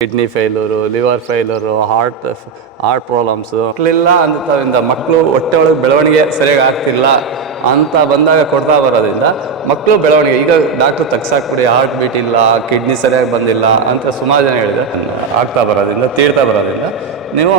Kidney failure, liver failure, heart problems ಮಕ್ಕಳಿಲ್ಲ ಅಂತದಿಂದ ಮಕ್ಕಳು ಹೊಟ್ಟೆ ಒಳಗೆ ಬೆಳವಣಿಗೆ ಸರಿಯಾಗಿ ಆಗ್ತಿಲ್ಲ ಅಂತ ಬಂದಾಗ ಕೊಡ್ತಾ ಬರೋದ್ರಿಂದ ಮಕ್ಕಳು ಬೆಳವಣಿಗೆ ಈಗ ಡಾಕ್ಟ್ರು ತೆಗ್ಸಾಕ್ಬಿಡಿ, ಹಾರ್ಟ್ ಬೀಟ್ ಇಲ್ಲ, ಕಿಡ್ನಿ ಸರಿಯಾಗಿ ಬಂದಿಲ್ಲ ಅಂತ ಸುಮಾರು ಜನ ಹೇಳಿದೆ. ಆಗ್ತಾ ಬರೋದ್ರಿಂದ ತೀರ್ತಾ ಬರೋದ್ರಿಂದ ನೀವು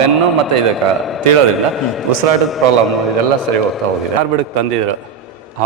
ಬೆನ್ನು ಮತ್ತು ಇದಕ್ಕೆ ತೀಳೋದ್ರಿಂದ ಉಸಿರಾಟದ ಪ್ರಾಬ್ಲಮ್ಮು ಇದೆಲ್ಲ ಸರಿ ಹೋಗ್ತಾ ಹೋಗಿದೆ. ಯಾರು ಬಿಡಕ್ಕೆ ತಂದಿದ್ರು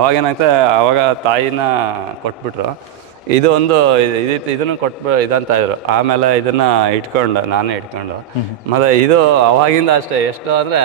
ಅವಾಗೇನಾಗ್ತದೆ, ಆವಾಗ ತಾಯಿನ ಕೊಟ್ಬಿಟ್ರು, ಇದು ಒಂದು ಇದನ್ನು ಕೊಟ್ಟು ಇದಂತ ಇದ್ರು. ಆಮೇಲೆ ಇದನ್ನು ನಾನೇ ಇಟ್ಕೊಂಡು ಮತ್ತು ಇದು ಅವಾಗಿಂದ ಅಷ್ಟೇ. ಎಷ್ಟು ಅಂದರೆ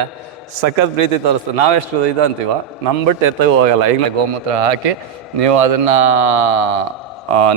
ಸಖತ್ ಪ್ರೀತಿ ತೋರಿಸ್ತು. ನಾವೆಷ್ಟು ಇದು ಅಂತೀವ, ನಮ್ಮ ಬಿಟ್ಟು ಎತ್ತಗೆ ಹೋಗಲ್ಲ. ಈಗ ಗೋಮೂತ್ರ ಹಾಕಿ ನೀವು ಅದನ್ನು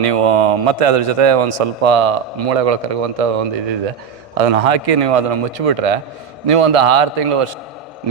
ನೀವು ಮತ್ತೆ ಅದ್ರ ಜೊತೆ ಒಂದು ಸ್ವಲ್ಪ ಮೂಳೆಗಳು ಕರಗುವಂಥ ಒಂದು ಇದಿದೆ, ಅದನ್ನು ಹಾಕಿ ನೀವು ಅದನ್ನು ಮುಚ್ಚಿಬಿಟ್ರೆ ನೀವು ಒಂದು 6 ತಿಂಗಳು ವರ್ಷ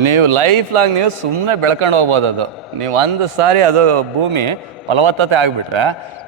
ನೀವು ಲೈಫ್ ಲಾಂಗ್ ನೀವು ಸುಮ್ಮನೆ ಬೆಳ್ಕೊಂಡು ಹೋಗ್ಬೋದು. ಅದು ನೀವು ಒಂದು ಸಾರಿ ಅದು ಭೂಮಿ ಫಲವತ್ತತೆ ಆಗಿಬಿಟ್ರೆ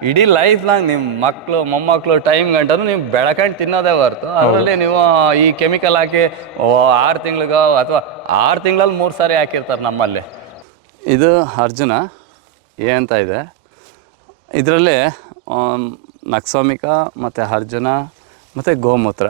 ಇಡೀ ಲೈಫ್ ಲಾಂಗ್ ನಿಮ್ಮ ಮಕ್ಕಳು ಮೊಮ್ಮಕ್ಕಳು ಟೈಮ್ ಗಂಟನು ನೀವು ಬೆಳ್ಕೊಂಡು ತಿನ್ನೋದೇ ಹೊರತು ಅದರಲ್ಲಿ ನೀವು ಈ ಕೆಮಿಕಲ್ ಹಾಕಿ 6 ತಿಂಗಳಿಗೋ ಅಥವಾ 6 ತಿಂಗಳಲ್ಲಿ 3 ಸಾರಿ ಹಾಕಿರ್ತಾರೆ ನಮ್ಮಲ್ಲಿ. ಇದು ಅರ್ಜುನ ಅಂತ ಇದೆ. ಇದರಲ್ಲಿ ನಕ್ಸೋಮಿಕ ಮತ್ತು ಅರ್ಜುನ ಮತ್ತು ಗೋಮೂತ್ರ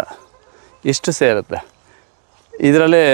ಇಷ್ಟು ಸೇರುತ್ತೆ ಇದರಲ್ಲಿ.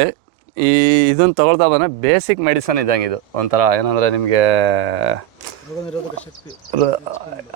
ಇದನ್ನು ತೊಗೊಳ್ತಾ ಬಂದರೆ ಬೇಸಿಕ್ ಮೆಡಿಸನ್ ಇದ್ದಂಗೆ. ಇದು ಒಂಥರ ಏನಂದರೆ ನಿಮಗೆ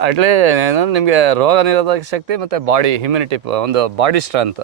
ಅಟ್ಲೇ ಏನಂದ್ರೆ ನಿಮಗೆ ರೋಗ ನಿರೋಧಕ ಶಕ್ತಿ ಮತ್ತು ಹ್ಯುಮಿನಿಟಿ, ಒಂದು ಬಾಡಿ ಸ್ಟ್ರೆಂತ್,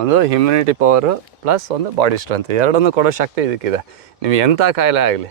ಒಂದು ಹ್ಯುಮಿನಿಟಿ ಪವರು ಪ್ಲಸ್ ಒಂದು ಬಾಡಿ ಸ್ಟ್ರೆಂತ್ ಎರಡನ್ನೂ ಕೊಡೋ ಶಕ್ತಿ ಇದಕ್ಕಿದೆ. ನೀವು ಎಂಥ ಕಾಯಿಲೆ ಆಗಲಿ,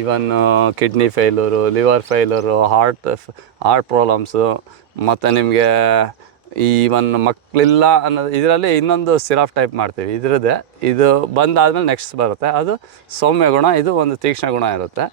even kidney failure, liver failure, heart problems, ಮತ್ತು ನಿಮಗೆ ಈವನ್ ಮಕ್ಕಳಿಲ್ಲ ಅನ್ನೋದು ಇದರಲ್ಲಿ ಇನ್ನೊಂದು ಸಿರಾಫ್ ಟೈಪ್ ಮಾಡ್ತೀವಿ. ಇದರದ್ದೇ ಇದು ಬಂದಾದಮೇಲೆ ನೆಕ್ಸ್ಟ್ ಬರುತ್ತೆ, ಅದು ಸೌಮ್ಯ ಗುಣ, ಇದು ಒಂದು ತೀಕ್ಷ್ಣ ಗುಣ ಇರುತ್ತೆ.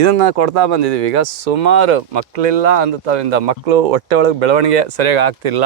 ಇದನ್ನು ಕೊಡ್ತಾ ಬಂದಿದ್ದೀವಿ. ಈಗ ಸುಮಾರು ಮಕ್ಕಳಿಲ್ಲ ಅಂದತವಿಂದ ಮಕ್ಕಳು ಹೊಟ್ಟೆ ಒಳಗೆ ಬೆಳವಣಿಗೆ ಸರಿಯಾಗಿ ಆಗ್ತಿಲ್ಲ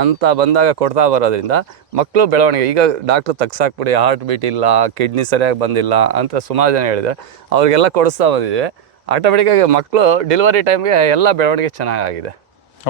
ಅಂತ ಬಂದಾಗ ಕೊಡ್ತಾ ಬರೋದ್ರಿಂದ ಮಕ್ಕಳು ಬೆಳವಣಿಗೆ ಈಗ ಡಾಕ್ಟ್ರು ತೆಗ್ಸಾಕ್ಬಿಡಿ, ಹಾರ್ಟ್ ಬೀಟ್ ಇಲ್ಲ, ಕಿಡ್ನಿ ಸರಿಯಾಗಿ ಬಂದಿಲ್ಲ ಅಂತ ಸುಮಾರು ಜನ ಹೇಳಿದೆ. ಅವ್ರಿಗೆಲ್ಲ ಕೊಡಿಸ್ತಾ ಬಂದಿದ್ದೀವಿ. ಆಟೋಮೆಟಿಕ್ಕಾಗಿ ಮಕ್ಕಳು ಡೆಲಿವರಿ ಟೈಮ್ಗೆ ಎಲ್ಲ ಬೆಳವಣಿಗೆ ಚೆನ್ನಾಗಾಗಿದೆ.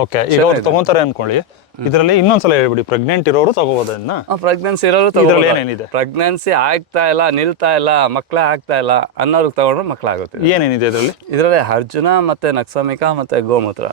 ಓಕೆ, ಈಗ ಅವ್ರು ತೊಗೊತಾರೆ ಅಂದ್ಕೊಳ್ಳಿ, ಇದರಲ್ಲಿ ಇನ್ನೊಂದ್ಸಲ ಹೇಳ್ಬಿಡಿ, ಪ್ರೆಗ್ನೆಂಟ್ ಇರೋರು ತಗೋಬೋದನ್ನ? ಪ್ರೆಗ್ನೆನ್ಸಿ ಇರೋರು ಏನೇನಿದೆ? ಪ್ರೆಗ್ನೆನ್ಸಿ ಆಗ್ತಾ ಇಲ್ಲ, ನಿಲ್ತಾ ಇಲ್ಲ, ಮಕ್ಕಳೇ ಆಗ್ತಾ ಇಲ್ಲ ಅನ್ನೋರ್ಗೆ ತಗೊಂಡ್ರೆ ಮಕ್ಕಳಾಗುತ್ತೆ. ಏನೇನಿದೆ ಇದರಲ್ಲಿ ಅರ್ಜುನ ಮತ್ತು ನಕ್ಸಮಿಕ ಮತ್ತು ಗೋಮೂತ್ರ.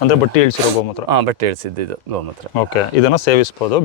ಅಂದ್ರೆ ಬಟ್ಟಿ ಇಳಿಸಿರೋ ಗೋಮೂತ್ರ? ಬಟ್ಟಿ ಇಳಿಸಿದ್ದು ಗೋಮೂತ್ರ. ಓಕೆ, ಇದನ್ನ ಸೇವಿಸ್ಬೋದು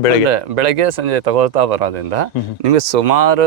ಬೆಳಗ್ಗೆ ಸಂಜೆ ತಗೊಳ್ತಾ ಬರೋದ್ರಿಂದ ನಿಮಗೆ ಸುಮಾರು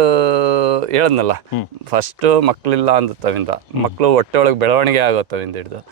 ಹೇಳದ್ನಲ್ಲ, ಫಸ್ಟ್ ಮಕ್ಕಳಿಲ್ಲ ಅಂದತವಿಂದ ಮಕ್ಕಳು ಹೊಟ್ಟೆ ಒಳಗೆ ಬೆಳವಣಿಗೆ ಆಗೋತ್ತವಿಂದ ಹಿಡಿದು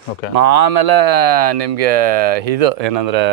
ಆಮೇಲೆ ನಿಮಗೆ ಇದು ಏನಂದ್ರೆ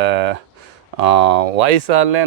ವಯಸ್ಸಲ್ಲೇ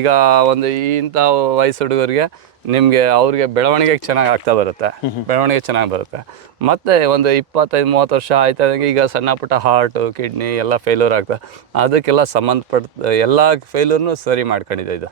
ಈಗ ಒಂದು ಇಂಥ ವಯಸ್ಸು ಹುಡುಗರಿಗೆ ನಿಮಗೆ ಅವ್ರಿಗೆ ಬೆಳವಣಿಗೆ ಚೆನ್ನಾಗಿ ಆಗ್ತಾ ಬರುತ್ತೆ, ಬೆಳವಣಿಗೆ ಚೆನ್ನಾಗಿ ಬರುತ್ತೆ. ಮತ್ತು ಒಂದು 25-30 ವರ್ಷ ಆಯ್ತಾದಂಗೆ ಈಗ ಸಣ್ಣ ಪುಟ್ಟ ಹಾರ್ಟು, ಕಿಡ್ನಿ ಎಲ್ಲ ಫೇಲ್ಯೂರ್ ಆಗ್ತದೆ. ಅದಕ್ಕೆಲ್ಲ ಸಂಬಂಧಪಟ್ಟ ಎಲ್ಲ ಫೇಲ್ಯೂರ್ನು ಸರಿ ಮಾಡ್ಕೊಂಡಿದೆ. ಇದು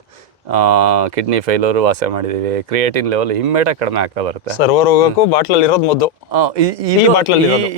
ಕಿಡ್ನಿ ಫೇಲ್ಯೂರು ವಾಸ ಮಾಡಿದ್ದೀವಿ. ಕ್ರಿಯೇಟಿನ್ ಲೆವೆಲ್ ಇಮ್ಮಿಡಿಯೇಟಾಗಿ ಕಡಿಮೆ ಆಗ್ತಾ ಬರುತ್ತೆ. ಸರ್ವರೋಗಕ್ಕೂ ಬಾಟ್ಲಲ್ಲಿ ಇರೋದು ಮದ್ದು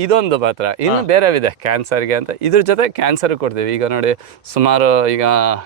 ಇದೊಂದು ಮಾತ್ರ. ಇನ್ನು ಬೇರೆವಿದೆ ಕ್ಯಾನ್ಸರ್ಗೆ ಅಂತ. ಇದ್ರ ಜೊತೆ ಕ್ಯಾನ್ಸರ್ ಕೊಡ್ತೀವಿ. ಈಗ ನೋಡಿ ಸುಮಾರು ಈಗ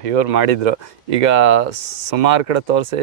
ಇವ್ರು ಮಾಡಿದ್ರು, ಈಗ ಸುಮಾರು ಕಡೆ ತೋರಿಸಿ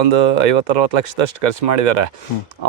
ಒಂದು 50-60 ಲಕ್ಷದಷ್ಟು ಖರ್ಚು ಮಾಡಿದ್ದಾರೆ.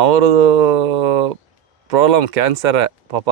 ಅವ್ರದ್ದು ಪ್ರಾಬ್ಲಮ್ ಕ್ಯಾನ್ಸರ್, ಪಾಪ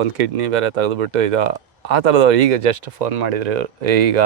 ಒಂದು ಕಿಡ್ನಿ ಬೇರೆ ತೆಗೆದುಬಿಟ್ಟು ಆ ಥರದವ್ರು ಈಗ ಜಸ್ಟ್ ಫೋನ್ ಮಾಡಿದ್ರು. ಈಗ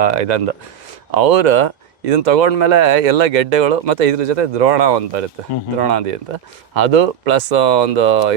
ಅವರು ಇದನ್ನು ತೊಗೊಂಡ್ಮೇಲೆ ಎಲ್ಲ ಗೆಡ್ಡೆಗಳು ಮತ್ತು ಇದ್ರ ಜೊತೆ ದ್ರೋಣ ಒಂದು ಬರುತ್ತೆ, ದ್ರೋಣಾದಿ ಅಂತ, ಅದು ಪ್ಲಸ್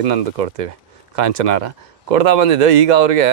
ಇನ್ನೊಂದು ಕೊಡ್ತೀವಿ, ಕಾಂಚನಾರ ಕೊಡ್ತಾ ಬಂದಿದ್ದು. ಈಗ ಅವ್ರಿಗೆ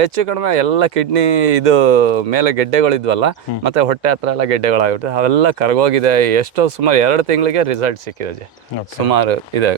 ಹೆಚ್ಚು ಕಡಿಮೆ ಎಲ್ಲ ಕಿಡ್ನಿ ಮೇಲೆ ಗೆಡ್ಡೆಗಳಿದ್ವಲ್ಲ ಮತ್ತು ಹೊಟ್ಟೆ ಹತ್ರ ಎಲ್ಲ ಗೆಡ್ಡೆಗಳಾಗ್ಬಿಟ್ಟು ಅವೆಲ್ಲ ಕರಗೋಗಿದೆ. ಸುಮಾರು 2 ತಿಂಗಳಿಗೆ ರಿಸಲ್ಟ್ ಸಿಕ್ಕಿದೆ. ಸುಮಾರು ಇದೆ.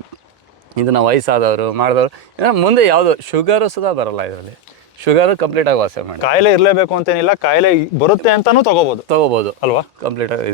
ಇದನ್ನು ವಯಸ್ಸಾದವರು ಮಾಡಿದವರು ಮುಂದೆ ಯಾವುದು ಶುಗರು ಸುಧಾ ಬರಲ್ಲ. ಇದರಲ್ಲಿ ಶುಗರ್ ಕಂಪ್ಲೀಟಾಗಿ ವಾಸ ಮಾಡಿ, ಕಾಯಿಲೆ ಇರಲೇಬೇಕು ಅಂತೇನಿಲ್ಲ, ಕಾಯಿಲೆ ಬರುತ್ತೆ ಅಂತಾನು ತಗೋಬಹುದು ಅಲ್ವಾ? ಕಂಪ್ಲೀಟಾಗಿ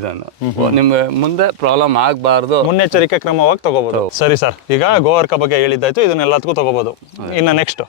ನಿಮ್ಗೆ ಮುಂದೆ ಪ್ರಾಬ್ಲಮ್ ಆಗಬಾರ್ದು, ಮುನ್ನೆಚ್ಚರಿಕೆ ಕ್ರಮವಾಗಿ ತಗೋಬಹುದು. ಸರಿ ಸರ್, ಈಗ ಗೋವರ್ಕ ಬಗ್ಗೆ ಹೇಳಿದ್ದಾಯ್ತು, ಇದನ್ನೆಲ್ಲದಕ್ಕೂ ತಗೋಬಹುದು. ಇನ್ನು ನೆಕ್ಸ್ಟ್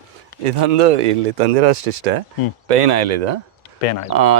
ಇಲ್ಲಿ ತಂದಿರೋಷ್ಟಿಷ್ಟೇ ಪೇನ್ ಆಯಿಲ್.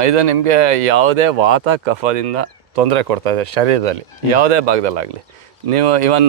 ಇದು ನಿಮಗೆ ಯಾವುದೇ ವಾತ ಕಫದಿಂದ ತೊಂದರೆ ಕೊಡ್ತಾ ಇದೆ ಶರೀರದಲ್ಲಿ, ಯಾವುದೇ ಭಾಗದಲ್ಲಾಗಲಿ. ನೀವು ಇವನ್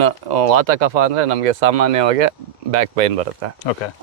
ವಾತ ಕಫ ಅಂದರೆ ನಮಗೆ ಸಾಮಾನ್ಯವಾಗಿ ಬ್ಯಾಕ್ ಪೈನ್ ಬರುತ್ತೆ.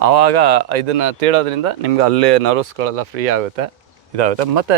ಆವಾಗ ಇದನ್ನು ತೀಡೋದ್ರಿಂದ ನಿಮ್ಗೆ ಅಲ್ಲಿ ನರ್ವ್ಸ್ಗಳೆಲ್ಲ ಫ್ರೀ ಆಗುತ್ತೆ, ಇದಾಗುತ್ತೆ. ಮತ್ತು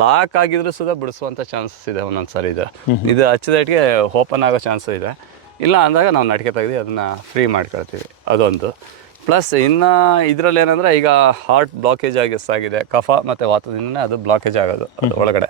ಲಾಕ್ ಆಗಿದ್ರೂ ಸುಧಾ ಬಿಡಿಸುವಂಥ ಚಾನ್ಸಸ್ ಇದೆ ಒಂದೊಂದು ಸಾರಿ. ಇದು ಹಚ್ಚಿದ ಇಟ್ಟಿಗೆ ಓಪನ್ ಆಗೋ ಚಾನ್ಸು ಇದೆ. ಇಲ್ಲ ಅಂದಾಗ ನಾವು ನಟಿಕೆ ತೆಗೆದು ಅದನ್ನು ಫ್ರೀ ಮಾಡ್ಕೊಳ್ತೀವಿ. ಅದೊಂದು ಪ್ಲಸ್ ಇನ್ನು ಇದರಲ್ಲಿ ಏನಂದರೆ ಈಗ ಹಾರ್ಟ್ ಬ್ಲಾಕೇಜ್ ಆಗಿದೆ, ಕಫ ಮತ್ತು ವಾತದಿಂದನೇ ಅದು ಬ್ಲಾಕೇಜ್ ಆಗೋದು. ಅದು ಒಳಗಡೆ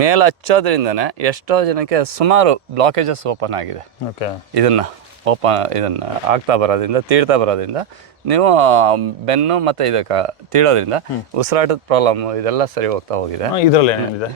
ಮೇಲೆ ಹಚ್ಚೋದ್ರಿಂದನೇ ಎಷ್ಟೋ ಜನಕ್ಕೆ ಸುಮಾರು ಬ್ಲಾಕೇಜಸ್ ಓಪನ್ ಆಗಿದೆ. ಇದನ್ನು ಇದನ್ನು ಆಗ್ತಾ ಬರೋದ್ರಿಂದ ತೀಡ್ತಾ ಬರೋದ್ರಿಂದ ನೀವು ಬೆನ್ನು ಮತ್ತು ಇದಕ್ಕೆ ತೀಡೋದ್ರಿಂದ ಉಸಿರಾಟದ ಪ್ರಾಬ್ಲಮ್ ಇದೆಲ್ಲ ಸರಿ ಹೋಗ್ತಾ ಹೋಗಿದೆ. ಇದರಲ್ಲಿ ಏನಿದೆ?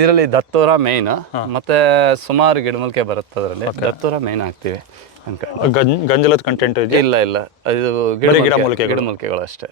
ಇದರಲ್ಲಿ ದತ್ತೂರ ಮೇಯ್ನ್, ಮತ್ತು ಸುಮಾರು ಗಿಡಮೂಲಿಕೆ ಬರುತ್ತೆ. ಅದರಲ್ಲಿ ದತ್ತೂರ ಮೇಯ್ನ್ ಹಾಕ್ತೀವಿ ಅನ್ಕೊಂಡು. ಗಂಜಲದ ಕಂಟೆಂಟ್ ಇದೆ? ಇಲ್ಲ, ಇದು ಗಿಡಮೂಲಿಕೆಗಳು ಅಷ್ಟೇ.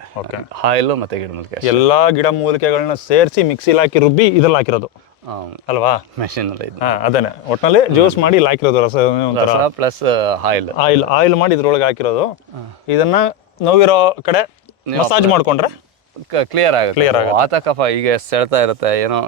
ಆಯಿಲು ಮತ್ತು ಗಿಡಮೂಲಿಕೆ, ಎಲ್ಲ ಗಿಡಮೂಲಿಕೆಗಳನ್ನ ಸೇರಿಸಿ ಮಿಕ್ಸಿಲಿ ಹಾಕಿ ರುಬ್ಬಿ ಇದ್ರಲ್ಲಿ ಹಾಕಿರೋದು ಅಲ್ವಾ? ಮೆಷಿನಲ್ಲಿ ಅದೇನೆ ಒಟ್ಟಿನಲ್ಲಿ ಜ್ಯೂಸ್ ಮಾಡಿ ಇಲ್ಲಿ ಹಾಕಿರೋದು, ರಸ ಪ್ಲಸ್ ಆಯಿಲ್ ಮಾಡಿ ಇದ್ರೊಳಗೆ ಹಾಕಿರೋದು. ಇದನ್ನ ನೋವಿರೋ ಕಡೆ ಮಸಾಜ್ ಮಾಡ್ಕೊಂಡ್ರೆ ಕ್ಲಿಯರ್ ಆಗುತ್ತೆ. ವಾತ ಕಫ ಈಗ ಸೆಳ್ತಾ ಇರುತ್ತೆ, ಏನೋ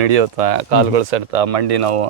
ನಡೆಯುತ್ತಾ, ಕಾಲುಗಳು ಸೆಳ್ತಾ, ಮಂಡಿ ನೋವು,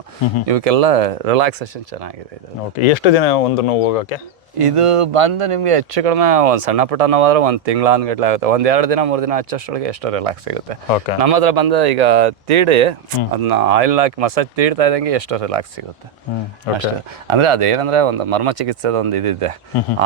ಇವಕ್ಕೆಲ್ಲ ರಿಲ್ಯಾಕ್ಸೇಷನ್ ಚೆನ್ನಾಗಿದೆ ಇದು. ಓಕೆ, ಎಷ್ಟು ದಿನ ಒಂದು ನೋವು ಹೋಗೋಕ್ಕೆ? ಇದು ಬಂದು ನಿಮಗೆ ಹೆಚ್ಚು ಕಡಿಮೆ ಒಂದು ಸಣ್ಣ ಪುಟ್ಟ ನೋವಾದ್ರೆ ಒಂದು ತಿಂಗಳಾನ್ಗಟ್ಲೆ ಆಗುತ್ತೆ. 1-2 ದಿನ 3 ದಿನ ಹಚ್ಚೋಷ್ಟೊಳಗೆ ಎಷ್ಟೋ ರಿಲ್ಯಾಕ್ಸ್ ಸಿಗುತ್ತೆ. ನಮ್ಮ ಹತ್ರ ಬಂದು ಈಗ ತೀಡಿ ಅದನ್ನ ಆಯಿಲ್ ಹಾಕಿ ಮಸಾಜ್ ತೀಡ್ತಾ ಇದ್ದಂಗೆ ಎಷ್ಟೋ ರಿಲ್ಯಾಕ್ಸ್ ಸಿಗುತ್ತೆ ಅಷ್ಟೇ. ಅಂದರೆ ಅದೇನಂದರೆ ಒಂದು ಮರ್ಮ ಚಿಕಿತ್ಸೆದ ಒಂದು ಇದಿದೆ,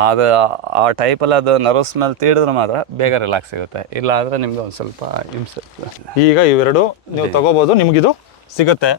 ಅದು ಆ ಟೈಪಲ್ಲಿ ಅದು ನರ್ವ್ಸ್ ಮೇಲೆ ತೀಡಿದ್ರೆ ಮಾತ್ರ ಬೇಗ ರಿಲ್ಯಾಕ್ಸ್ ಸಿಗುತ್ತೆ. ಇಲ್ಲ ಅಂದರೆ ನಿಮ್ಗೆ ಒಂದು ಸ್ವಲ್ಪ ಹಿಂಸೆ. ಈಗ ಇವೆರಡು ನೀವು ತಗೋಬೋದು, ನಿಮಗಿದು ಸಿಗುತ್ತೆ.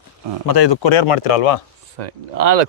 ಮತ್ತು ಇದು ಕೊರಿಯರ್ ಮಾಡ್ತೀರಲ್ವಾ? ಸರಿ, ಅಲ್ಲ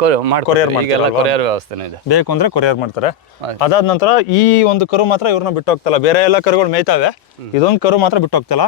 ಕೊರಿಯರ್ ವ್ಯವಸ್ಥೆನೇ ಇದೆ. ಬೇಕು ಅಂದರೆ ಕೊರಿಯರ್ ಮಾಡ್ತಾರೆ. ಅದಾದ ನಂತರ ಈ ಒಂದು ಕರು ಮಾತ್ರ ಇವ್ರನ್ನ ಬಿಟ್ಟು ಹೋಗ್ತಲ್ಲ, ಬೇರೆ ಎಲ್ಲ ಕರುಗಳು ಮೇಯ್ತಾವೆ, ಇದೊಂದು ಕರು ಮಾತ್ರ ಬಿಟ್ಟು ಹೋಗ್ತಲ್ಲ.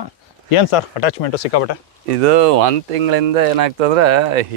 ಏನು ಸರ್ ಅಟ್ಯಾಚ್ಮೆಂಟು ಸಿಕ್ಕಾಬಟ್ಟೆ? ಇದು 1 ತಿಂಗಳಿಂದ ಏನಾಗ್ತಂದ್ರೆ,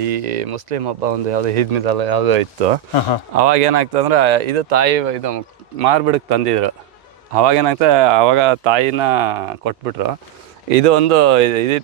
ಈ ಮುಸ್ಲಿಂ ಹಬ್ಬ ಒಂದು ಯಾವುದೋ ಈದ್ ಮಿಲಾದ್ ಯಾವುದೋ ಇತ್ತು, ಅವಾಗ ಏನಾಗ್ತಂದ್ರೆ ಇದು ತಾಯಿ ಇದು ಮಾರ್ಬಿಡಕ್ಕೆ ತಂದಿದ್ರು. ಅವಾಗ ಏನಾಗ್ತದೆ, ಅವಾಗ ತಾಯಿನ ಕೊಟ್ಬಿಟ್ರು. ಇದು ಒಂದು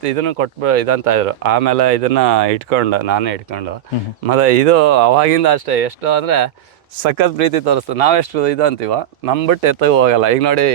ಇದನ್ನು ಕೊಟ್ಟು ಇದಂತ ಇದ್ರು. ಆಮೇಲೆ ಇದನ್ನು ನಾನೇ ಇಟ್ಕೊಂಡು ಮತ್ತು ಇದು ಅವಾಗಿಂದ ಅಷ್ಟೇ. ಎಷ್ಟು ಅಂದರೆ ಸಖತ್ ಪ್ರೀತಿ ತೋರಿಸ್ತದೆ. ನಾವೆಷ್ಟು ಇದು ಅಂತೀವ, ನಮ್ಮ ಬಿಟ್ಟು ಎತ್ತಗೂ ಹೋಗಲ್ಲ. ಈಗ ನೋಡಿ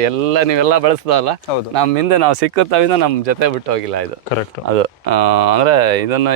ನೀವೆಲ್ಲ ಬಳಸ್ದಲ್ಲ, ನಮ್ಮ ಹಿಂದೆ ನಾವು ಸಿಕ್ಕುತ್ತಾವಿಂದ ನಮ್ಮ ಜೊತೆ ಬಿಟ್ಟು ಹೋಗಿಲ್ಲ ಇದು. ಕರೆಕ್ಟ್. ಅದು ಅಂದರೆ ಇದನ್ನು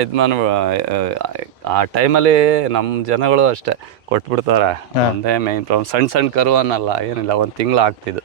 ಆ ಟೈಮಲ್ಲಿ ನಮ್ಮ ಜನಗಳು ಅಷ್ಟೇ ಕೊಟ್ಬಿಡ್ತಾರೆ. ಒಂದೇ ಮೇನ್ ಪ್ರಾಬ್ಲಮ್. ಸಣ್ಣ ಕರು ಅನ್ನಲ್ಲ, ಏನಿಲ್ಲ, 1 ತಿಂಗಳು ಆಗ್ತಿದ್ದು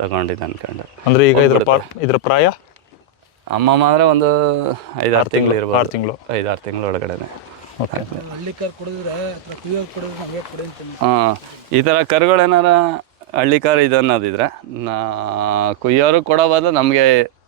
ತಗೊಂಡಿದ್ದು ಅನ್ಕೊಂಡು. ಅಂದರೆ ಈಗ ಇದ್ರ ಪ್ರಾಯ ಅಮ್ಮಮ್ಮ ಅಂದರೆ ಒಂದು 5-6 ತಿಂಗಳು ಇರ್ಬೋದು. 6 ತಿಂಗಳು 5-6 ತಿಂಗಳು ಒಳಗಡೆನೆ. ಈ ಥರ ಕರುಗಳೇನಾರ ಹಳ್ಳಿ ಕಾರು ಇದನ್ನೋದಿದ್ರೆ ಕುಯ್ಯೋರು ಕೊಡೋ ಬದಲು ನಮಗೆ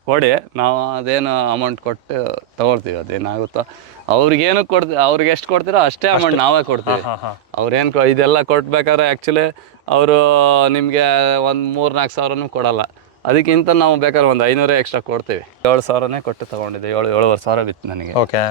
ಕೊಡಿ, ನಾವು ಅದೇನು ಅಮೌಂಟ್ ಕೊಟ್ಟು ತೊಗೊಳ್ತೀವಿ. ಅದೇನಾಗುತ್ತೋ ಅವ್ರಿಗೇನು ಅವ್ರಿಗೆ ಎಷ್ಟು ಕೊಡ್ತೀರೋ ಅಷ್ಟೇ ಅಮೌಂಟ್ ನಾವೇ ಕೊಡ್ತೀವಿ. ಅವ್ರೇನು ಇದೆಲ್ಲ ಕೊಟ್ಬೇಕಾದ್ರೆ ಆ್ಯಕ್ಚುಲಿ ಅವರು ನಿಮಗೆ ಒಂದು 3-4 ಸಾವಿರನೂ ಕೊಡೋಲ್ಲ. ಅದಕ್ಕಿಂತ ನಾವು ಬೇಕಾದ್ರೆ ಒಂದು 500 ಎಕ್ಸ್ಟ್ರಾ ಕೊಡ್ತೀವಿ. 7,000ನೇ ಕೊಟ್ಟು ತೊಗೊಂಡಿದ್ದೆ. 7-7.5 ಸಾವಿರ ಬಿತ್ತು ನನಗೆ. ಓಕೆ.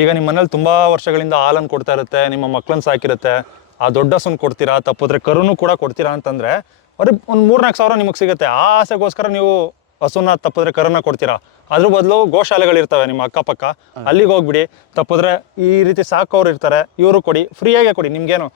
ಈಗ ನಿಮ್ಮ ಮನೇಲಿ ತುಂಬ ವರ್ಷಗಳಿಂದ ಹಾಲನ್ನು ಕೊಡ್ತಾ ಇರುತ್ತೆ, ನಿಮ್ಮ ಮಕ್ಕಳನ್ನ ಸಾಕಿರುತ್ತೆ, ಆ ದೊಡ್ಡ ಹಸುನ ಕೊಡ್ತೀರಾ, ತಪ್ಪಿದ್ರೆ ಕರುನು ಕೂಡ ಕೊಡ್ತೀರಾ ಅಂತಂದರೆ ಅವ್ರಿಗೆ ಒಂದು 3-4 ಸಾವಿರ ನಿಮಗೆ ಸಿಗುತ್ತೆ. ಆ ಆಸೆಗೋಸ್ಕರ ನೀವು ಹಸುನ ತಪ್ಪಿದ್ರೆ ಕರುನ ಕೊಡ್ತೀರಾ. ಅದ್ರ ಬದಲು ಗೋಶಾಲೆಗಳಿರ್ತವೆ ನಿಮ್ಮ ಅಕ್ಕಪಕ್ಕ, ಅಲ್ಲಿಗೆ ಹೋಗ್ಬಿಡಿ. ತಪ್ಪಿದ್ರೆ ಈ ರೀತಿ ಸಾಕೋರು ಇರ್ತಾರೆ, ಇವರು ಕೊಡಿ, ಫ್ರೀಯಾಗೆ ಕೊಡಿ. ನಿಮ್ಗೇನು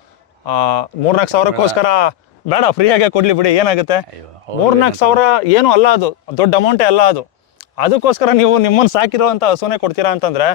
3-4 ಸಾವಿರಕ್ಕೋಸ್ಕರ ಬೇಡ, ಫ್ರೀಯಾಗೆ ಕೊಡ್ಲಿ ಬಿಡಿ, ಏನಾಗುತ್ತೆ? 3-4 ಸಾವಿರ ಏನು ಅಲ್ಲ, ಅದು ದೊಡ್ಡ ಅಮೌಂಟೇ ಅಲ್ಲ ಅದು. ಅದಕ್ಕೋಸ್ಕರ ನೀವು ನಿಮ್ಮನ್ನು ಸಾಕಿರೋ ಅಂತ ಹಸುನೇ ಕೊಡ್ತೀರಾ ಅಂತಂದರೆ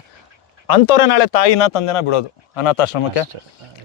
ಅಂಥವ್ರೆ ನಾಳೆ ತಾಯಿನ ತಂದೆನ ಬಿಡೋದು ಅನಾಥಾಶ್ರಮಕ್ಕೆ.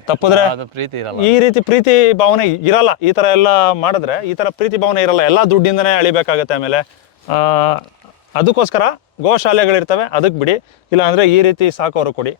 ತಪ್ಪಿದ್ರೆ ಈ ರೀತಿ ಪ್ರೀತಿ ಭಾವನೆ ಇರಲ್ಲ. ಈ ಥರ ಎಲ್ಲ ಮಾಡಿದ್ರೆ ಈ ಥರ ಪ್ರೀತಿ ಭಾವನೆ ಇರಲ್ಲ, ಎಲ್ಲ ದುಡ್ಡಿಂದನೇ ಅಳಿಬೇಕಾಗತ್ತೆ. ಆಮೇಲೆ ಅದಕ್ಕೋಸ್ಕರ ಗೋಶಾಲೆಗಳಿರ್ತವೆ, ಅದಕ್ಕೆ ಬಿಡಿ. ಇಲ್ಲ ಅಂದರೆ ಈ ರೀತಿ ಸಾಕೋರು ಕೊಡಿ.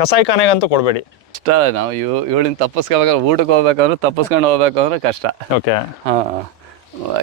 ಕಸಾಯಿಖಾನೆಗಂತೂ ಕೊಡಬೇಡಿ. ಇಷ್ಟ ನಾವು ಇವಳಿಂದ ತಪ್ಪಿಸ್ಕೋಬೇಕಾದ್ರೆ, ಊಟಕ್ಕೆ ಹೋಗ್ಬೇಕಂದ್ರೆ ತಪ್ಪಿಸ್ಕೊಂಡು ಹೋಗ್ಬೇಕಂದ್ರೆ ಕಷ್ಟ. ಓಕೆ. ಹಾಂ,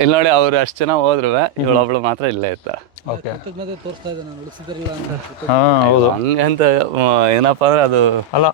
ಇಲ್ಲಿ ನೋಡಿ ಅವ್ರು ಅಷ್ಟು ಜನ ಹೋದ್ರು, ಇವಳೊಬ್ಳು ಮಾತ್ರ ಇಲ್ಲೇ ಇತ್ತ. ಓಕೆ. ಹೌದು, ಹಂಗಂತ ಏನಪ್ಪ ಅಂದ್ರೆ ಅದು ಅಲ್ಲ,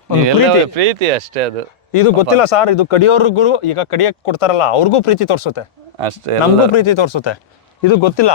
ಪ್ರೀತಿ ಅಷ್ಟೇ. ಅದು ಇದು ಗೊತ್ತಿಲ್ಲ ಸರ್, ಇದು ಕಡಿಯೋರ್ಗೂ ಈಗ ಕಡಿಯಕ್ಕೆ ಕೊಡ್ತಾರಲ್ಲ ಅವ್ರಿಗೂ ಪ್ರೀತಿ ತೋರಿಸುತ್ತೆ ಅಷ್ಟೇ, ನಮಗೂ ಪ್ರೀತಿ ತೋರಿಸುತ್ತೆ. ಇದು ಗೊತ್ತಿಲ್ಲ,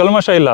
ಕಲ್ಮಶ ಇಲ್ಲ.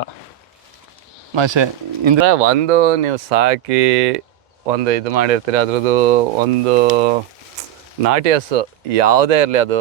ಮತ್ತೆ ಇಂದ ಒಂದು ನೀವು ಸಾಕಿ ಒಂದು ಇದು ಮಾಡಿರ್ತೀರಿ, ಅದ್ರದ್ದು ಒಂದು ನಾಟಿ ಹಸು ಯಾವುದೇ ಇರಲಿ, ಅದು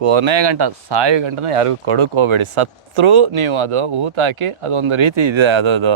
ಕೊನೆ ಗಂಟ ಸಾಯೋ ಗಂಟನ ಯಾರಿಗೂ ಕೊಡಕ್ಕೆ ಹೋಗಬೇಡಿ. ಸತ್ರು ನೀವು ಅದು ಊತಾಕಿ ಅದೊಂದು ರೀತಿ ಇದೆ, ಅದು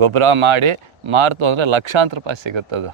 ಗೊಬ್ಬರ ಮಾಡಿ ಮಾರ್ತು ಅಂದರೆ ಲಕ್ಷಾಂತರ ರೂಪಾಯಿ ಸಿಗುತ್ತೆ. ಅದು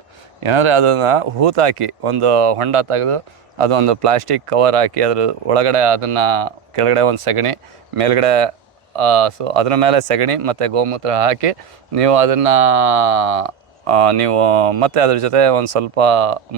ಏನಂದರೆ ಅದನ್ನು ಹೂತಾಕಿ ಒಂದು ಹೊಂಡ ತೆಗೆದು ಅದೊಂದು ಪ್ಲಾಸ್ಟಿಕ್ ಕವರ್ ಹಾಕಿ ಅದ್ರ ಒಳಗಡೆ ಅದನ್ನು ಕೆಳಗಡೆ ಒಂದು ಸಗಣಿ, ಮೇಲ್ಗಡೆ ಅದ್ರ ಮೇಲೆ ಸಗಣಿ ಮತ್ತು ಗೋಮೂತ್ರ ಹಾಕಿ ನೀವು ಅದನ್ನು ನೀವು ಮತ್ತೆ ಅದ್ರ ಜೊತೆ ಒಂದು ಸ್ವಲ್ಪ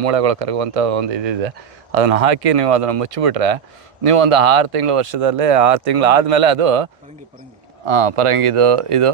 ಮೂಳೆಗಳು ಕರಗುವಂಥ ಒಂದು ಇದಿದೆ, ಅದನ್ನು ಹಾಕಿ ನೀವು ಅದನ್ನು ಮುಚ್ಚಿಬಿಟ್ರೆ ನೀವು ಒಂದು 6 ತಿಂಗಳು ವರ್ಷದಲ್ಲಿ 6 ತಿಂಗಳು ಆದಮೇಲೆ ಅದು ಪರಂಗಿದು ಇದು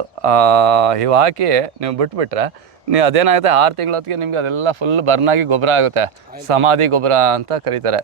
ಇವು ಹಾಕಿ ನೀವು ಬಿಟ್ಬಿಟ್ರೆ ನೀವು ಅದೇನಾಗುತ್ತೆ 6 ತಿಂಗಳ ಹೊತ್ತಿಗೆ ನಿಮಗೆ ಅದೆಲ್ಲ ಫುಲ್ ಬರ್ನಾಗಿ ಗೊಬ್ಬರ ಆಗುತ್ತೆ. ಸಮಾಧಿ ಗೊಬ್ಬರ ಅಂತ ಕರೀತಾರೆ.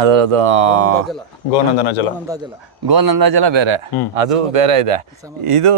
ಅದರದ್ದು ಗೋನಂದ ಜಲ ಬೇರೆ, ಅದು ಬೇರೆ ಇದೆ. ಇದು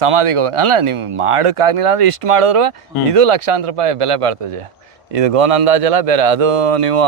ಸಮಾಧಿ ಗೊಬ್ಬರ ಅಲ್ಲ. ನೀವು ಮಾಡೋಕ್ಕಾಗಲಿಲ್ಲ ಅಂದರೆ ಇಷ್ಟು ಮಾಡಿದ್ರು ಇದು ಲಕ್ಷಾಂತರ ರೂಪಾಯಿ ಬೆಲೆ ಬಾಳ್ತದೆ. ಇದು ಗೋನಂದಾಜೆಲ್ಲ ಬೇರೆ, ಅದು ನೀವು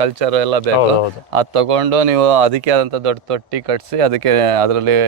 ಕಲ್ಚರ್ ಎಲ್ಲ ಬೇಕು. ಅದು ತಗೊಂಡು ನೀವು ಅದಕ್ಕೆ ಆದಂಥ ದೊಡ್ಡ ತೊಟ್ಟಿ ಕಟ್ಟಿಸಿ ಅದಕ್ಕೆ ಅದರಲ್ಲಿ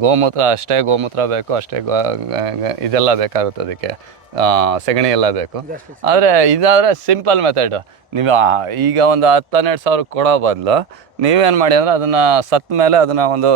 ಗೋಮೂತ್ರ ಅಷ್ಟೇ ಗೋಮೂತ್ರ ಬೇಕು, ಅಷ್ಟೇ ಇದೆಲ್ಲ ಬೇಕಾಗುತ್ತೆ ಅದಕ್ಕೆ, ಸೆಗಣಿ ಎಲ್ಲ ಬೇಕು. ಆದರೆ ಇದಾದರೆ ಸಿಂಪಲ್ ಮೆಥಡ್. ನೀವು ಈಗ ಒಂದು 10-12 ಸಾವಿರ ಕೊಡೋ ಬದಲು ನೀವೇನು ಮಾಡಿ ಅಂದರೆ ಅದನ್ನು ಸತ್ತ ಮೇಲೆ ಅದನ್ನು ಒಂದು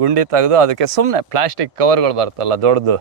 ಗುಂಡಿ ತೆಗೆದು ಅದಕ್ಕೆ ಸುಮ್ಮನೆ ಪ್ಲಾಸ್ಟಿಕ್ ಕವರ್ಗಳು ಬರುತ್ತಲ್ಲ ದೊಡ್ಡದು,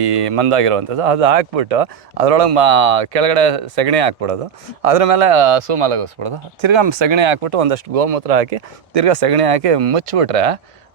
ಈ ಮಂದಾಗಿರುವಂಥದ್ದು, ಅದು ಹಾಕ್ಬಿಟ್ಟು ಅದರೊಳಗೆ ಕೆಳಗಡೆ ಸೆಗಣಿ ಹಾಕ್ಬಿಡೋದು, ಅದ್ರ ಮೇಲೆ ಹಸು ಮಲಗಿಸ್ಬಿಡೋದು, ತಿರ್ಗಾ ಸೆಗಣಿ ಹಾಕ್ಬಿಟ್ಟು ಒಂದಷ್ಟು ಗೋಮೂತ್ರ ಹಾಕಿ ತಿರ್ಗಾ ಸೆಗಣಿ ಹಾಕಿ ಮುಚ್ಚಿಬಿಟ್ರೆ,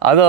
ಅದು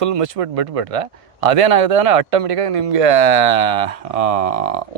ಫುಲ್ ಮುಚ್ಚಿಬಿಟ್ಟು ಬಿಟ್ಬಿಟ್ರೆ ಅದೇನಾಗುತ್ತೆ ಅಂದರೆ ಆಟೋಮೆಟಿಕ್ಕಾಗಿ ನಿಮಗೆ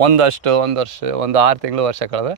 ಒಂದು 6 ತಿಂಗಳು ವರ್ಷ ಕಳೆದ್ರೆ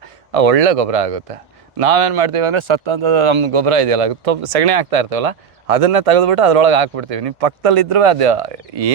ಒಳ್ಳೆ ಗೊಬ್ಬರ ಆಗುತ್ತೆ. ನಾವೇನು ಮಾಡ್ತೀವಿ ಅಂದರೆ ಸತ್ತಂಥದ್ದು ನಮ್ಮ ಗೊಬ್ಬರ ಇದೆಯಲ್ಲ, ಸೆಗಣಿ ಹಾಕ್ತಾ ಇರ್ತೀವಲ್ಲ, ಅದನ್ನೇ ತೆಗೆದುಬಿಟ್ಟು ಅದ್ರೊಳಗೆ ಹಾಕ್ಬಿಡ್ತೀವಿ. ನೀವು ಪಕ್ಕದಲ್ಲಿದ್ದರೂ ಅದು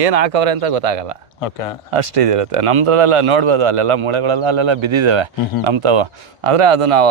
ಏನು ಹಾಕವ್ರೆ ಅಂತ ಗೊತ್ತಾಗಲ್ಲ. ಓಕೆ, ಅಷ್ಟು ಇದಿರುತ್ತೆ. ನಮ್ಮದ್ರಲ್ಲೆಲ್ಲ ನೋಡ್ಬೋದು, ಅಲ್ಲೆಲ್ಲ ಮೂಳೆಗಳೆಲ್ಲ ಅಲ್ಲೆಲ್ಲ ಬಿದ್ದಿದ್ದಾವೆ ನಮ್ಮ ತಾವು. ಆದರೆ ಅದು ನಾವು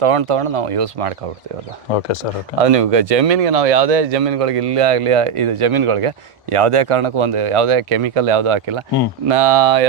ತೊಗೊಂಡು ನಾವು ಯೂಸ್ ಮಾಡ್ಕೊಬಿಡ್ತೀವಿ ಅದು. Okay sir. ಓಕೆ, ಅದು ನೀವು ಜಮೀನಿಗೆ ನಾವು ಯಾವುದೇ ಜಮೀನುಗಳಿಗೆ ಇಲ್ಲೇ ಆಗಲಿ ಇದು ಜಮೀನುಗಳಿಗೆ ಯಾವುದೇ ಕಾರಣಕ್ಕೂ ಯಾವುದೇ ಕೆಮಿಕಲ್ ಯಾವುದೂ ಹಾಕಿಲ್ಲ.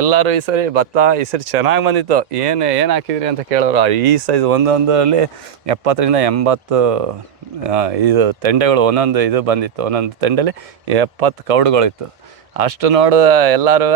ಎಲ್ಲರೂ ಈ ಸರಿ ಭತ್ತ ಈ ಸರಿ ಚೆನ್ನಾಗಿ ಬಂದಿತ್ತು, ಏನು ಹಾಕಿದ್ರಿ ಅಂತ ಕೇಳೋರು. ಈ ಸೈಜ್ ಒಂದೊಂದರಲ್ಲಿ 70-80 ಇದು ತೆಂಡೆಗಳು ಒಂದೊಂದು ಇದು ಬಂದಿತ್ತು. ಒಂದೊಂದು ತೆಂಡಲ್ಲಿ 70 ಕೌಡುಗಳಿತ್ತು. ಅಷ್ಟು ನೋಡಿದ್ರೆ ಎಲ್ಲರೂ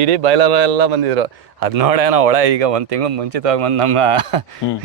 ಇಡೀ ಬಯಲರೆಲ್ಲ ಬಂದಿದ್ರು. ಅದು ನೋಡೇನೋ ಒಳ್ಳೆ ಈಗ 1 ತಿಂಗಳು ಮುಂಚಿತವಾಗಿ ಬಂದು ನಮ್ಮ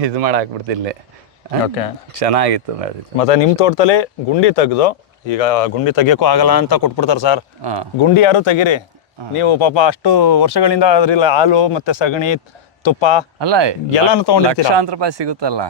ಇದು ಮಾಡಾಕ್ಬಿಡ್ತಿಲ್ಲಿ. ಓಕೆ, ಚೆನ್ನಾಗಿತ್ತು. ಮತ್ತೆ ನಿಮ್ಮ ತೋಟದಲ್ಲಿ ಗುಂಡಿ ತೆಗೆದು, ಈಗ ಗುಂಡಿ ತೆಗಿಯೋಕ್ಕೂ ಆಗಲ್ಲ ಅಂತ ಕೊಟ್ಬಿಡ್ತಾರೆ ಸರ್. ಗುಂಡಿ ಯಾರು ತೆಗೀರಿ ನೀವು, ಪಾಪ ಅಷ್ಟು ವರ್ಷಗಳಿಂದ ಅದ್ರಲ್ಲಿ ಹಾಲು ಮತ್ತೆ ಸಗಣಿ ತುಪ್ಪ ಅಲ್ಲ ಎಲ್ಲಾನು ತಗೊಂಡಿರ್ತೀರ. ಲಕ್ಷಾಂತರ ರೂಪಾಯಿ ಸಿಗುತ್ತಲ್ಲ.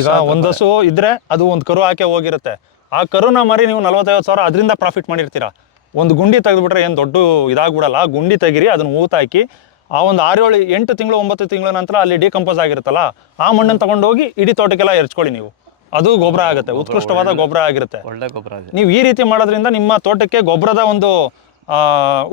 ಈಗ ಒಂದು ಹಸು ಇದ್ರೆ ಅದು ಒಂದು ಕರು ಹಾಕಿ ಹೋಗಿರುತ್ತೆ. ಆ ಕರುನ ಮಾರಿ ನೀವು 40-50 ಸಾವಿರ ಅದರಿಂದ ಪ್ರಾಫಿಟ್ ಮಾಡಿರ್ತೀರಾ. ಒಂದು ಗುಂಡಿ ತೆಗೆದುಬಿಟ್ರೆ ಏನು ದೊಡ್ಡ ಇದಾಗ್ಬಿಡಲ್ಲ. ಗುಂಡಿ ತೆಗೀರಿ, ಅದನ್ನ ಊತಾಕಿ ಆ ಒಂದು 6-7-8 ತಿಂಗಳು 9 ತಿಂಗಳ ನಂತರ ಅಲ್ಲಿ ಡಿಕಂಪೋಸ್ ಆಗಿರುತ್ತಲ್ಲ, ಆ ಮಣ್ಣನ್ನು ತಗೊಂಡೋಗಿ ಇಡೀ ತೋಟಕ್ಕೆಲ್ಲ ಎರ್ಚ್ಕೊಳ್ಳಿ ನೀವು. ಅದು ಗೊಬ್ಬರ ಆಗುತ್ತೆ, ಉತ್ಕೃಷ್ಟವಾದ ಗೊಬ್ಬರ ಆಗಿರುತ್ತೆ. ಒಳ್ಳೆ ಗೊಬ್ಬರ. ನೀವು ಈ ರೀತಿ ಮಾಡೋದ್ರಿಂದ ನಿಮ್ಮ ತೋಟಕ್ಕೆ ಗೊಬ್ಬರದ ಒಂದು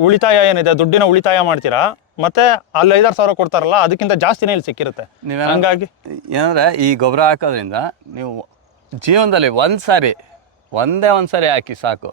ಉಳಿತಾಯ ಏನಿದೆ, ದುಡ್ಡಿನ ಉಳಿತಾಯ ಮಾಡ್ತೀರಾ. ಮತ್ತೆ ಅಲ್ಲಿ 5-6 ಸಾವಿರ ಕೊಡ್ತಾರಲ್ಲ, ಅದಕ್ಕಿಂತ ಜಾಸ್ತಿನೇ ಇಲ್ಲಿ ಸಿಕ್ಕಿರುತ್ತೆ. ಹಂಗಾಗಿ ಏನಂದರೆ ಈ ಗೊಬ್ಬರ ಹಾಕೋದ್ರಿಂದ ನೀವು ಜೀವನದಲ್ಲಿ ಒಂದೇ ಸಾರಿ ಹಾಕಿ ಸಾಕು.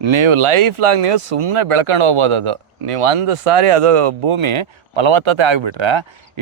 ನೀವು ಲೈಫ್ ಲಾಂಗ್ ನೀವು ಸುಮ್ಮನೆ ಬೆಳ್ಕೊಂಡು ಹೋಗ್ಬೋದು. ಅದು ನೀವು ಒಂದು ಸಾರಿ ಅದು ಭೂಮಿ ಫಲವತ್ತತೆ ಆಗಿಬಿಟ್ರೆ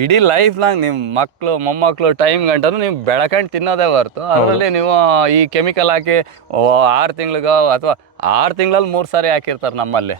ಇಡೀ ಲೈಫ್ ಲಾಂಗ್ ನಿಮ್ಮ ಮಕ್ಕಳು ಮೊಮ್ಮಕ್ಕಳು ಟೈಮ್ ಗಂಟನೂ ನೀವು ಬೆಳ್ಕೊಂಡು ತಿನ್ನೋದೇ ಹೊರತು ಅದರಲ್ಲಿ ನೀವು ಈ ಕೆಮಿಕಲ್ ಹಾಕಿ 6 ತಿಂಗಳಿಗೋ ಅಥವಾ 6 ತಿಂಗಳಲ್ಲಿ 3 ಸಾರಿ ಹಾಕಿರ್ತಾರೆ ನಮ್ಮಲ್ಲಿ.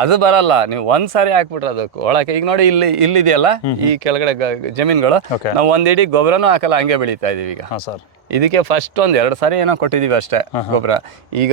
ಅದು ಬರಲ್ಲ. ನೀವು 1 ಸಾರಿ ಹಾಕ್ಬಿಟ್ರೆ ಅದಕ್ಕೆ ಒಳಕ್ಕೆ. ಈಗ ನೋಡಿ ಇಲ್ಲಿದೆಯಲ್ಲ ಈ ಕೆಳಗಡೆ ಜಮೀನುಗಳು, ನಾವು ಒಂದು ಇಡೀ ಗೊಬ್ಬರನೂ ಹಾಕಲ್ಲ, ಹಂಗೆ ಬೆಳೀತಾ ಇದೀವಿ ಈಗ. ಸರ್, ಇದಕ್ಕೆ ಫಸ್ಟ್ 1-2 ಸಾರಿ ಏನೋ ಕೊಟ್ಟಿದ್ದೀವಿ ಅಷ್ಟೇ ಗೊಬ್ಬರ. ಈಗ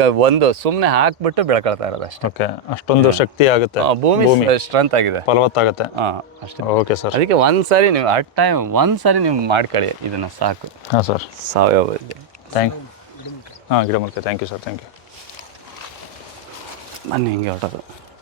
ಸುಮ್ಮನೆ ಹಾಕ್ಬಿಟ್ಟು ಬೆಳ್ಕೊಳ್ತಾ ಇರೋದು ಅಷ್ಟೇ. ಓಕೆ, ಅಷ್ಟೊಂದು ಶಕ್ತಿ ಆಗುತ್ತೆ, ಭೂಮಿ ಸ್ಟ್ರೆಂತ್ ಆಗಿದೆ, ಫಲವತ್ತಾಗುತ್ತೆ. ಅಷ್ಟೇ. ಓಕೆ ಸರ್, ಅದಕ್ಕೆ 1 ಸಾರಿ ನೀವು ಒಂದು ಸಾರಿ ನೀವು ಮಾಡ್ಕೊಳ್ಳಿ ಇದನ್ನು ಸಾಕು. ಹಾಂ ಸರ್, ಸಾವಯವ ಥ್ಯಾಂಕ್ ಯು. ಗಿಡಮೂಲಿಕೆ thank you sir, thank you. ನಾನು ಹಿಂಗೆ ಹೊಟ್ಟದು.